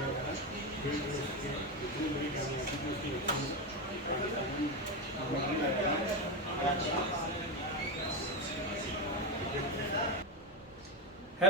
Hello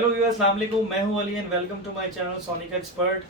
viewers, अस्सलाम वालेकुम। मैं हूं Ali and welcome to my channel Sonic Expert.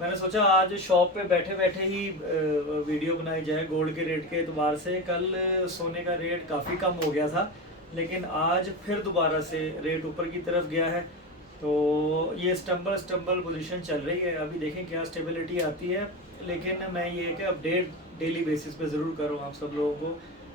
मैंने सोचा आज शॉप पे बैठे बैठे ही वीडियो बनाई जाए गोल्ड के रेट के एतबार से। कल सोने का रेट काफ़ी कम हो गया था, लेकिन आज फिर दोबारा से रेट ऊपर की तरफ गया है। तो ये स्टम्बल पोजीशन चल रही है। अभी देखें क्या स्टेबिलिटी आती है, लेकिन मैं ये कि अपडेट डेली बेसिस पे ज़रूर करूँ आप सब लोगों को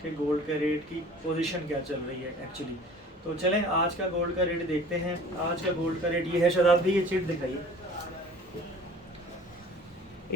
कि गोल्ड के रेट की पोजीशन क्या चल रही है एक्चुअली। तो चलें आज का गोल्ड का रेट देखते हैं। आज का गोल्ड का रेट ये है। शहजाद भाई ये चिट दिखाइए।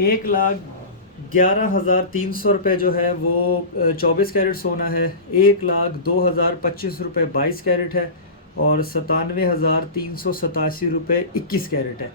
1,11,300 रुपये जो है वो 24 कैरेट सोना है। 1,02,025 रुपये 22 कैरेट है और 97,387 रुपये 21 कैरेट है।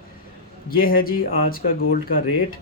ये है जी आज का गोल्ड का रेट।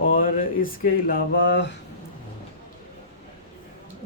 और इसके अलावा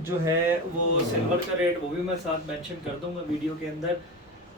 जो है वो सिल्वर का रेट वो भी मैं साथ मेंशन कर दूंगा वीडियो के अंदर।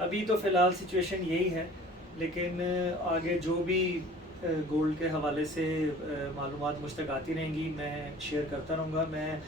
अभी तो फ़िलहाल सिचुएशन यही है, लेकिन आगे जो भी गोल्ड के हवाले से मालूमात मुझ तक आती रहेंगी मैं शेयर करता रहूँगा। मैं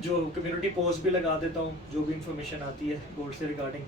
जो कम्युनिटी पोस्ट भी लगा देता हूँ जो भी इंफॉर्मेशन आती है गोल्ड से रिगार्डिंग।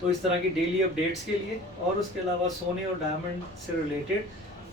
तो इस तरह की डेली अपडेट्स के लिए और उसके अलावा सोने और डायमंड से रिलेटेड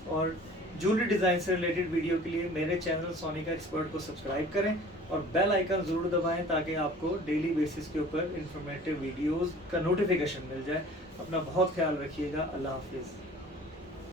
और ज्वेलरी डिज़ाइन से रिलेटेड वीडियो के लिए मेरे चैनल सोनिक एक्सपर्ट को सब्सक्राइब करें और बेल आइकन ज़रूर दबाएं ताकि आपको डेली बेसिस के ऊपर इंफॉर्मेटिव वीडियोस का नोटिफिकेशन मिल जाए। अपना बहुत ख्याल रखिएगा। अल्लाह हाफिज़।